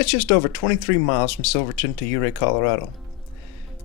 It's just over 23 miles from Silverton to Ouray, Colorado.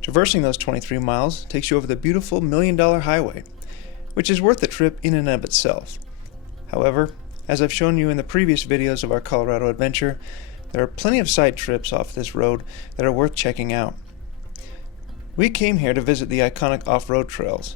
Traversing those 23 miles takes you over the beautiful $1 Million Highway, which is worth the trip in and of itself. However, as I've shown you in the previous videos of our Colorado adventure, there are plenty of side trips off this road that are worth checking out. We came here to visit the iconic off-road trails,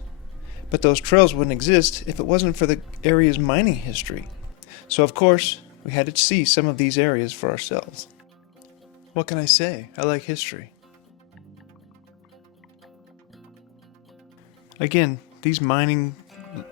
but those trails wouldn't exist if it wasn't for the area's mining history. So of course, we had to see some of these areas for ourselves. What can I say? I like history. Again, these mining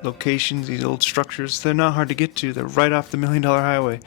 locations, these old structures, they're not hard to get to. They're right off the $1 Million Highway.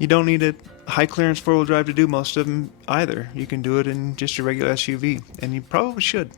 You don't need a high clearance four-wheel drive to do most of them either. You can do it in just your regular SUV, and you probably should.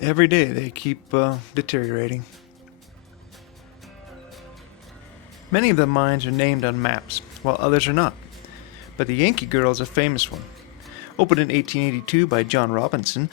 Every day they keep deteriorating. Many of the mines are named on maps, while others are not. But the Yankee Girl is a famous one. Opened in 1882 by John Robinson,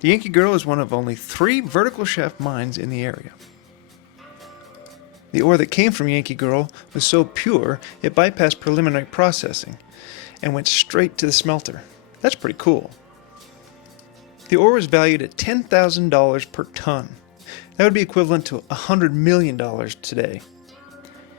the Yankee Girl is one of only 3 vertical shaft mines in the area. The ore that came from Yankee Girl was so pure it bypassed preliminary processing and went straight to the smelter. That's pretty cool. The ore was valued at $10,000 per ton. That would be equivalent to $100 million today.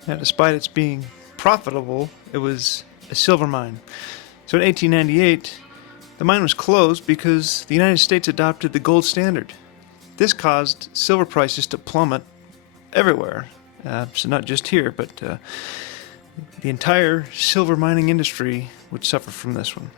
Now, despite its being profitable, it was a silver mine. So in 1898, the mine was closed because the United States adopted the gold standard. This caused silver prices to plummet everywhere. So not just here, but the entire silver mining industry would suffer from this one.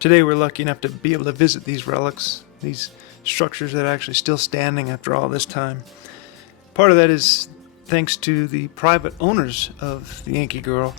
Today we're lucky enough to be able to visit these relics, these structures that are actually still standing after all this time. Part of that is thanks to the private owners of the Yankee Girl.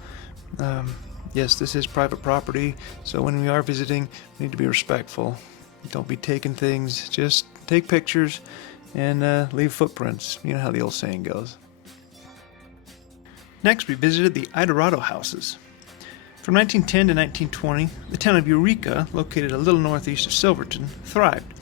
Yes, this is private property, so when we are visiting, we need to be respectful. Don't be taking things, just take pictures and leave footprints. You know how the old saying goes. Next, we visited the Idorado houses. From 1910 to 1920, the town of Eureka, located a little northeast of Silverton, thrived.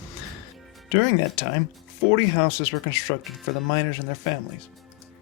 During that time, 40 houses were constructed for the miners and their families.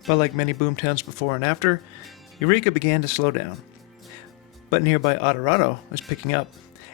But like many boomtowns before and after, Eureka began to slow down. But nearby Idorado was picking up,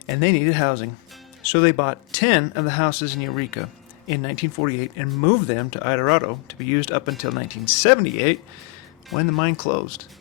and they needed housing. So they bought 10 of the houses in Eureka in 1948 and moved them to Idorado to be used up until 1978 when the mine closed.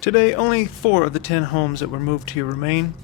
Today, only 4 of the 10 homes that were moved here remain,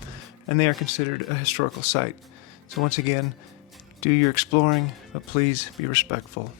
and they are considered a historical site. So once again, do your exploring, but please be respectful.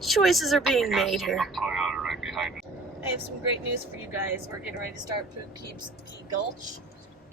Choices are being made here. I have some great news for you guys. We're getting ready to start Poughkeepsie Gulch,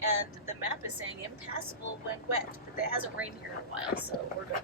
and the map is saying impassable when wet, but it hasn't rained here in a while, so we're good.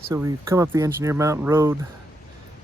So we've come up the Engineer Mountain Road,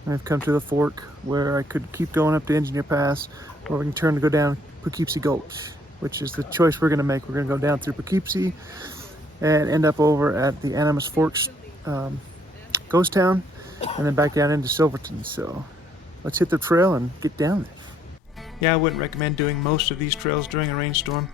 and I've come to the fork where I could keep going up to Engineer Pass, or we can turn to go down Poughkeepsie Gulch, which is the choice we're going to make. We're going to go down through Poughkeepsie and end up over at the Animas Forks Ghost Town, and then back down into Silverton. So let's hit the trail and get down there. Yeah, I wouldn't recommend doing most of these trails during a rainstorm.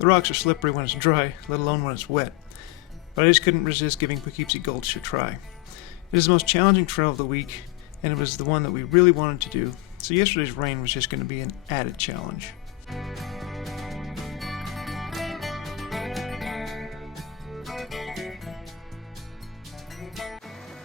The rocks are slippery when it's dry, let alone when it's wet. But I just couldn't resist giving Poughkeepsie Gulch a try. It is the most challenging trail of the week, and it was the one that we really wanted to do. So yesterday's rain was just going to be an added challenge.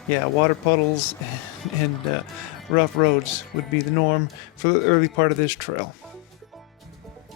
Yeah, water puddles and rough roads would be the norm for the early part of this trail.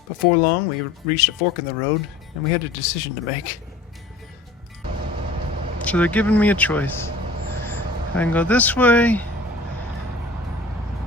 Before long, we reached a fork in the road, and we had a decision to make. So they're giving me a choice. I can go this way,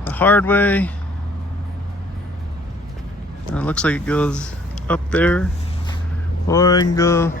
the hard way, and it looks like it goes up there, or I can go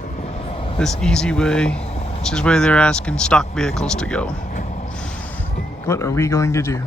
this easy way, which is where they're asking stock vehicles to go. What are we going to do?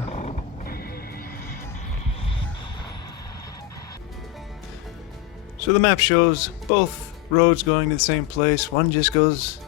So the map shows both roads going to the same place. One just goes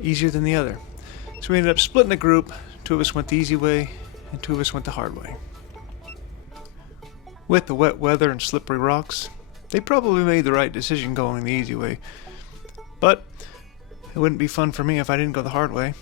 easier than the other. So we ended up splitting the group. 2 of us went the easy way, and 2 of us went the hard way. With the wet weather and slippery rocks, they probably made the right decision going the easy way. But it wouldn't be fun for me if I didn't go the hard way.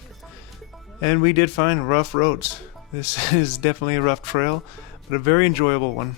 And we did find rough roads. This is definitely a rough trail, but a very enjoyable one.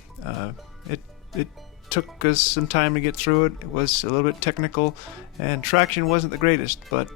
It took us some time to get through it. It was a little bit technical, and traction wasn't the greatest, but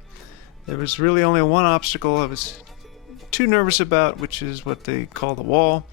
there was really only one obstacle I was too nervous about, which is what they call the wall,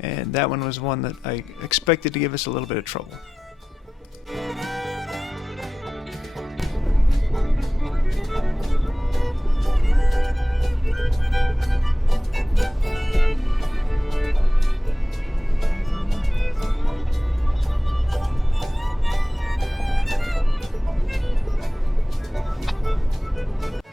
and that one was one that I expected to give us a little bit of trouble.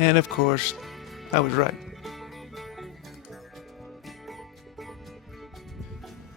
And of course, I was right.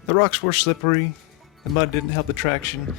The rocks were slippery, the mud didn't help the traction,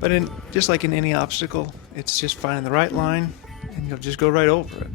but just like in any obstacle, it's just finding the right line and you'll just go right over it.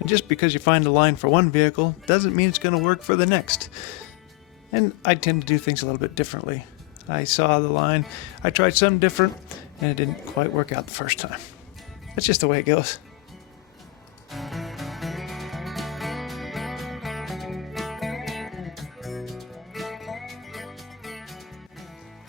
And just because you find a line for one vehicle doesn't mean it's going to work for the next. And I tend to do things a little bit differently. I saw the line, I tried something different, and it didn't quite work out the first time. That's just the way it goes.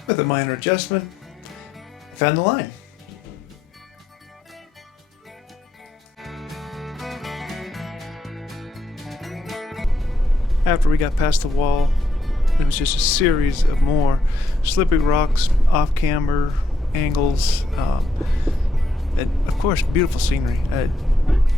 With a minor adjustment, I found the line. After we got past the wall, it was just a series of more slippery rocks, off-camber angles, and of course, beautiful scenery.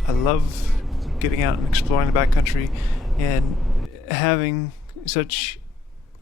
I love getting out and exploring the backcountry and having such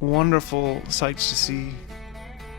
wonderful sights to see.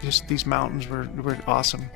Just these mountains were awesome,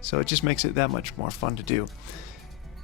so it just makes it that much more fun to do.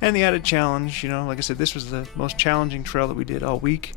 And the added challenge, like I said, this was the most challenging trail that we did all week,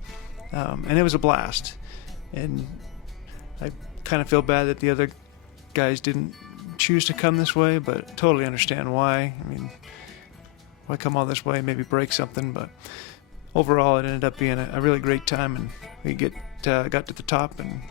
and it was a blast. And I kind of feel bad that the other guys didn't choose to come this way, but totally understand why. I mean, why come all this way? Maybe break something, but overall it ended up being a really great time, and we got to the top and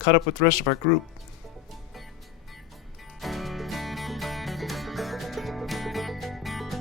caught up with the rest of our group.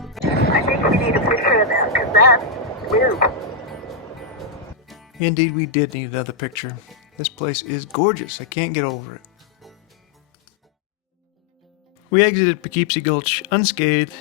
I think we need a picture of that, because that's weird. Indeed, we did need another picture. This place is gorgeous. I can't get over it. We exited Poughkeepsie Gulch unscathed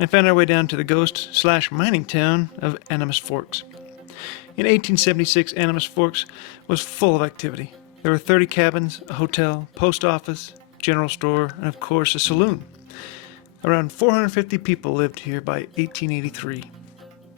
and found our way down to the ghost/mining town of Animas Forks. In 1876, Animas Forks was full of activity. There were 30 cabins, a hotel, post office, general store, and of course a saloon. Around 450 people lived here by 1883.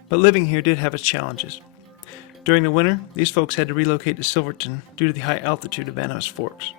But living here did have its challenges. During the winter, these folks had to relocate to Silverton due to the high altitude of Animas Forks.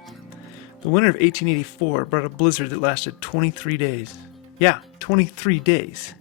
The winter of 1884 brought a blizzard that lasted 23 days. Yeah, 23 days.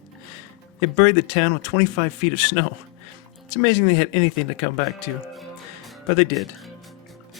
It buried the town with 25 feet of snow. It's amazing they had anything to come back to. But they did.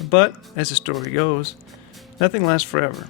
But, as the story goes, nothing lasts forever.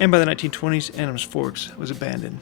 And by the 1920s, Animas Forks was abandoned.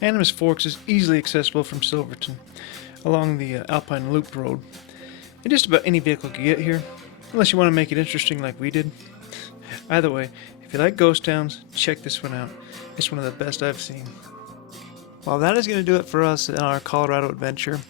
Animas Forks is easily accessible from Silverton, along the Alpine Loop Road. And just about any vehicle can get here, unless you want to make it interesting like we did. Either way, if you like ghost towns, check this one out. It's one of the best I've seen. Well, that is going to do it for us in our Colorado adventure.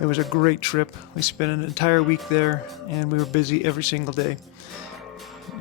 It was a great trip. We spent an entire week there, and we were busy every single day.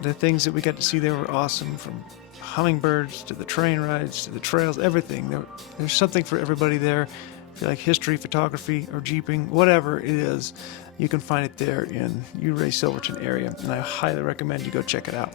The things that we got to see there were awesome, from hummingbirds to the train rides to the trails, everything. There's something for everybody there. If you like history, photography, or jeeping, whatever it is, you can find it there in Ouray, Silverton area, and I highly recommend you go check it out.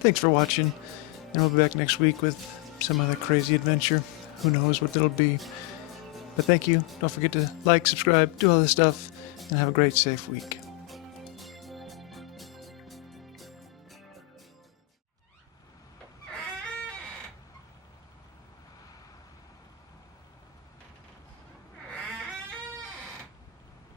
Thanks for watching, and we'll be back next week with some other crazy adventure. Who knows what it'll be. But thank you. Don't forget to like, subscribe, do all this stuff, and have a great, safe week.